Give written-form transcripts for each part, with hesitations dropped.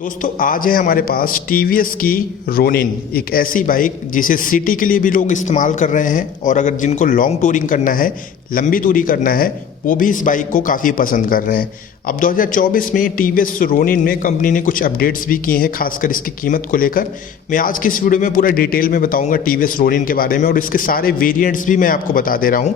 दोस्तों आज है हमारे पास टीवीएस की रोनिन, एक ऐसी बाइक जिसे सिटी के लिए भी लोग इस्तेमाल कर रहे हैं और अगर जिनको लॉन्ग टूरिंग करना है, लंबी दूरी करना है, वो भी इस बाइक को काफ़ी पसंद कर रहे हैं। अब 2024 में टीवीएस रोनिन में कंपनी ने कुछ अपडेट्स भी किए हैं, खासकर इसकी कीमत को लेकर। मैं आज की इस वीडियो में पूरा डिटेल में बताऊंगा टीवीएस रोनिन के बारे में और इसके सारे वेरिएंट्स भी मैं आपको बता दे रहा हूँ।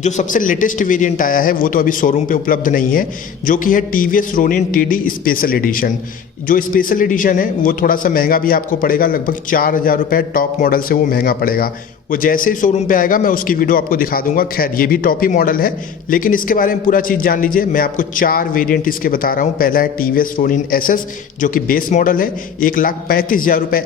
जो सबसे लेटेस्ट वेरिएंट आया है वो तो अभी शोरूम पे उपलब्ध नहीं है, जो कि है TVS Ronin TD special edition. जो स्पेशल एडिशन है वो थोड़ा सा महंगा भी आपको पड़ेगा, लगभग 4,000 रुपये टॉप मॉडल से वो महंगा पड़ेगा। वो जैसे ही शोरूम पे आएगा मैं उसकी वीडियो आपको दिखा दूंगा। खैर ये भी टॉप ही मॉडल है, लेकिन इसके बारे में पूरा चीज़ जान लीजिए। मैं आपको 4 वेरिएंट इसके बता रहा हूँ। पहला है टीवीएस रोनिन एसएस, जो कि बेस मॉडल है, 1,35,000 रुपये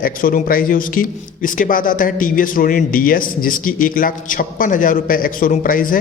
एक्स शोरूम प्राइस है उसकी। इसके बाद आता है टीवीएस रोनिन डीएस, जिसकी 1,56,000 रुपये एक्स शोरूम प्राइस है।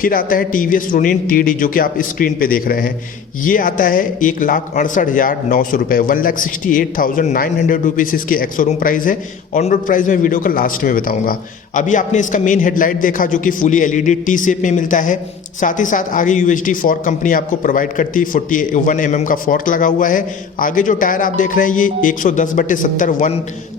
फिर आता है टीवीएस रोनिन टीडी, जो कि आप स्क्रीन पे देख रहे हैं। ये आता है 1,68,900 रुपये, 1,68,900 रुपीज़ इसकी एक्स शोरूम प्राइस है। ऑन रोड प्राइस में वीडियो का लास्ट में बताऊंगा। अभी आपने इसका मेन हेडलाइट देखा, जो कि फुली एलईडी टी शेप में मिलता है। साथ ही साथ आगे यूएचडी फॉर्क कंपनी आपको प्रोवाइड करती है। 41 mm का फॉर्क लगा हुआ है। आगे जो टायर आप देख रहे हैं ये 110/70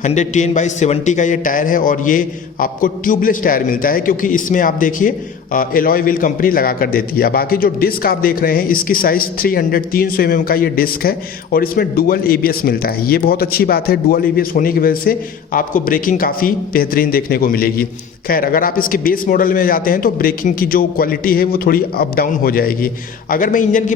110/70 का ये टायर है और ये आपको ट्यूबलेस टायर मिलता है, क्योंकि इसमें आप देखिए एलॉय व्हील कंपनी लगा कर देती है। बाकी जो डिस्क आप देख रहे हैं इसकी साइज 300 mm का ये डिस्क है और इसमें डुअल एबीएस मिलता है। ये बहुत अच्छी बात है, डुअल एबीएस होने की वजह से आपको ब्रेकिंग काफ़ी बेहतरीन देखने को मिलेगी। खैर अगर आप इसके बेस मॉडल में जाते हैं तो ब्रेकिंग की जो क्वालिटी है वो थोड़ी अप डाउन हो जाएगी। अगर मैं इंजन की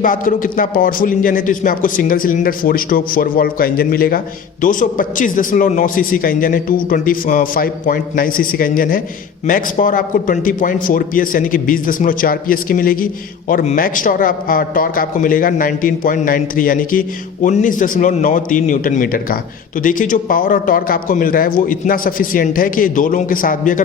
बात करूं कितना पावरफुल इंजन है, तो इसमें आपको सिंगल सिलेंडर 4 स्ट्रोक 4 वॉल्व का इंजन मिलेगा। 225.9 सीसी का इंजन है, 225.9 सीसी का इंजन है। मैक्स पावर आपको 20.4 PS यानी कि 20.4 PS की मिलेगी और मैक्स टॉर्क आपको मिलेगा 19.93 यानी कि 19.93 न्यूटन मीटर का। तो देखिए जो पावर और टॉर्क आपको मिल रहा है वो इतना सफिशियंट है कि दो लोगों के साथ भी अगर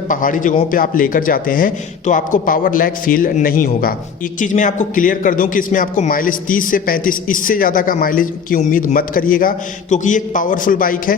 पहाड़ी जगहों पे आप लेकर जाते हैं तो आपको पावर लैग फील नहीं होगा। एक चीज मैं आपको क्लियर कर दूं कि इसमें आपको माइलेज 30 से 35 इससे ज़्यादा का माइलेज की उम्मीद मत करिएगा, क्योंकि ये एक पावरफुल बाइक है।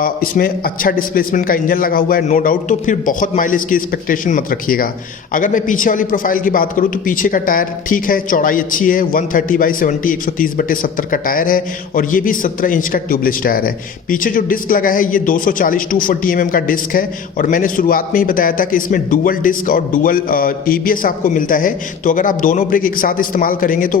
इसमें अच्छा डिस्प्लेसमेंट का इंजन लगा हुआ है, नो डाउट, तो फिर बहुत माइलेज की एक्सपेक्टेशन मत रखिएगा। अगर मैं पीछे वाली प्रोफाइल की बात करूँ तो पीछे का टायर ठीक है, चौड़ाई अच्छी है, 130/70 130/70 का टायर है और ये भी 17 इंच का ट्यूबलेस टायर है। पीछे जो डिस्क लगा है ये 240/240 mm का डिस्क है और मैंने शुरुआत में ही बताया था कि इसमें डुअल डिस्क और डुअल एबीएस आपको मिलता है। तो अगर आप दोनों ब्रेक एक साथ इस्तेमाल करेंगे तो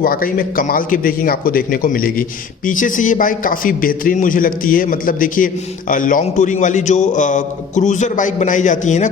वाकई में कमाल की ब्रेकिंग आपको देखने को मिलेगी। पीछे से ये बाइक काफ़ी बेहतरीन मुझे लगती है। मतलब देखिए लॉन्ग टूरिंग वाली जो क्रूज़र बाइक बनाई जाती है ना,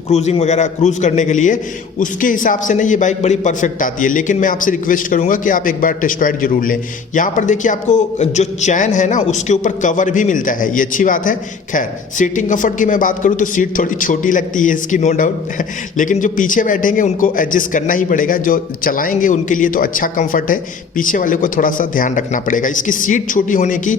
क्रूजिंग वगैरह क्रूज करने के लिए, उसके हिसाब से ना ये बाइक बड़ी परफेक्ट आती है। लेकिन मैं आपसे रिक्वेस्ट करूंगा कि आप एक बार टेस्ट राइड जरूर लें। यहाँ पर देखिए आपको जो चैन है ना उसके ऊपर कवर भी मिलता है, ये अच्छी बात है। खैर सीटिंग कंफर्ट की मैं बात करूँ तो सीट थोड़ी छोटी लगती है इसकी, नो डाउट, लेकिन जो पीछे बैठेंगे उनको एडजस्ट करना ही पड़ेगा। जो चलाएंगे उनके लिए तो अच्छा कंफर्ट है, पीछे वाले को थोड़ा सा ध्यान रखना पड़ेगा। इसकी सीट छोटी होने की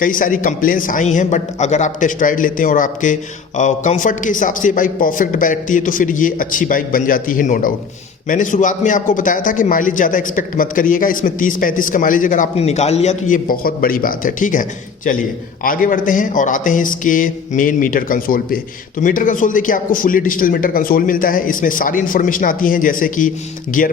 कई सारी कंप्लेंट्स आई हैं, बट अगर आप टेस्ट राइड लेते हैं और आपके कंफर्ट के हिसाब से बाइक परफेक्ट बैठती है तो फिर ये अच्छी बाइक बन जाती है, नो डाउट। मैंने शुरुआत में आपको बताया था कि माइलेज ज़्यादा एक्सपेक्ट मत करिएगा। इसमें 30-35 का माइलेज अगर आपने निकाल लिया तो ये बहुत बड़ी बात है, ठीक है। चलिए आगे बढ़ते हैं और आते हैं इसके मेन मीटर कंसोल पे। तो मीटर कंसोल देखिए आपको फुली डिजिटल मीटर कंसोल मिलता है। इसमें सारी इन्फॉर्मेशन आती हैं, जैसे कि गियर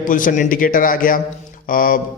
पोजिशन इंडिकेटर आ गया,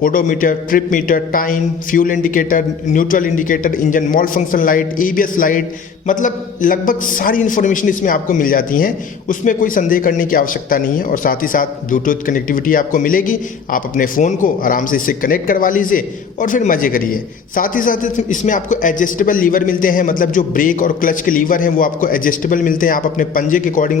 odometer, trip meter, time, fuel indicator, neutral indicator, engine mall function light, ABS light, मतलब लगभग सारी इन्फॉर्मेशन इसमें आपको मिल जाती हैं। उसमें कोई संदेह करने की आवश्यकता नहीं है और साथ ही साथ ब्लूटूथ कनेक्टिविटी आपको मिलेगी। आप अपने फ़ोन को आराम से इससे कनेक्ट करवा लीजिए और फिर मज़े करिए। साथ ही साथ इसमें आपको एडजस्टेबल लीवर मिलते हैं, मतलब जो ब्रेक और क्लच के लीवर हैं वो आपको एडजस्टेबल मिलते हैं। आप अपने पंजे के अकॉर्डिंग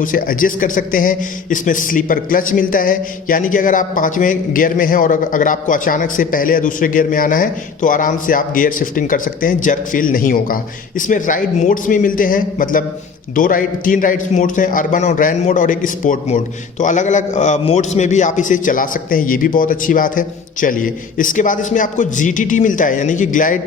उसे एडजस्ट कर सकते हैं। इसमें स्लीपर क्लच मिलता है, यानी कि अगर आप 5वें गियर में हैं और अगर आपको अचानक से पहले या दूसरे गियर में आना है तो आराम से आप गियर शिफ्टिंग कर सकते हैं, जर्क फील नहीं होगा। इसमें राइड मोड्स भी मिलते हैं, मतलब 3 राइड्स मोड्स हैं, अर्बन और रैन मोड और एक स्पोर्ट मोड। तो अलग अलग मोड्स में भी आप इसे चला सकते हैं, ये भी बहुत अच्छी बात है। चलिए इसके बाद इसमें आपको GTT मिलता है, यानी कि ग्लाइड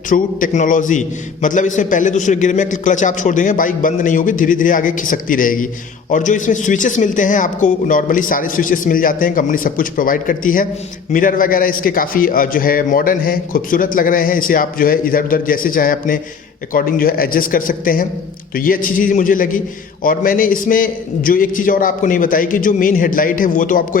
थ्रू टेक्नोलॉजी। मतलब इसमें पहले दूसरे गियर में क्लच आप छोड़ देंगे, बाइक बंद नहीं होगी, धीरे धीरे आगे खिसकती रहेगी। और जो इसमें स्विचेस मिलते हैं आपको नॉर्मली सारे स्विचेस मिल जाते हैं, कंपनी सब कुछ प्रोवाइड करती है। मिरर वगैरह इसके काफ़ी जो है मॉडर्न है, खूबसूरत लग रहे हैं। इसे आप जो है इधर उधर जैसे चाहें अपने अकॉर्डिंग जो है एडजस्ट कर सकते हैं। तो ये अच्छी चीज़ मुझे लगी। और मैंने इसमें जो एक चीज़ और आपको नहीं बताई कि जो मेन हेडलाइट है वो तो आपको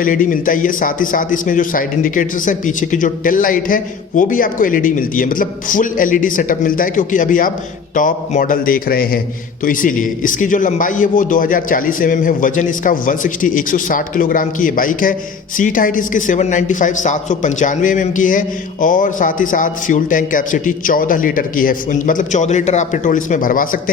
एलईडी मिलता ही है, साथ ही साथ इसमें जो साइड इंडिकेटर्स हैं, पीछे की जो टेल लाइट है वो भी आपको एलईडी मिलती है, मतलब फुल एलईडी सेटअप मिलता है, क्योंकि अभी आप टॉप मॉडल देख रहे हैं। तो इसीलिए इसकी जो लंबाई है वो 2040 mm है, वजन इसका 160 किलोग्राम की ये बाइक है। सीट हाइट इसकी 795 795 mm की है, और साथ ही साथ फ्यूल टैंक कैपेसिटी 14 लीटर की है, मतलब 14 लीटर आप पेट्रोल इसमें भरवा सकते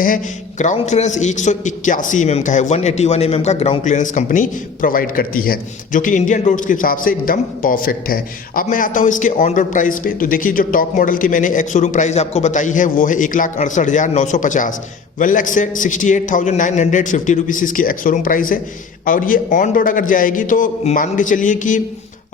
हैं। ग्राउंड क्लियरेंस 181 mm का है, 181 mm का ग्राउंड क्लियरेंस कंपनी प्रोवाइड करती है, जो कि इंडियन रोड्स के हिसाब से एकदम परफेक्ट है। अब मैं आता हूँ इसके ऑन रोड प्राइस पे। तो देखिए, जो टॉप मॉडल की मैंने एक्स शोरूम प्राइस आपको बताई है वो है 1,68,950, 1,68,950 रुपीज़ इसकी एक्स शोरूम प्राइस है। और ये ऑन रोड अगर जाएगी तो मान के चलिए कि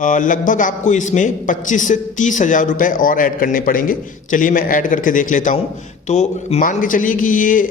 लगभग आपको इसमें 25 से 30 हज़ार रुपये और ऐड करने पड़ेंगे। चलिए मैं ऐड करके देख लेता हूँ। तो मान के चलिए कि ये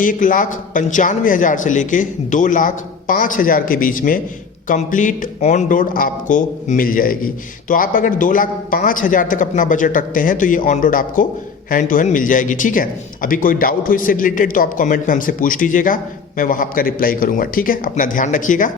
1,95,000 से लेके 2,05,000 के बीच में कंप्लीट ऑन रोड आपको मिल जाएगी। तो आप अगर 2,05,000 तक अपना बजट रखते हैं तो ये ऑन रोड आपको हैंड टू हैंड मिल जाएगी। ठीक है, अभी कोई डाउट हो इससे रिलेटेड तो आप कमेंट में हमसे पूछ लीजिएगा, मैं वहाँ आपका रिप्लाई करूँगा। ठीक है, अपना ध्यान रखिएगा।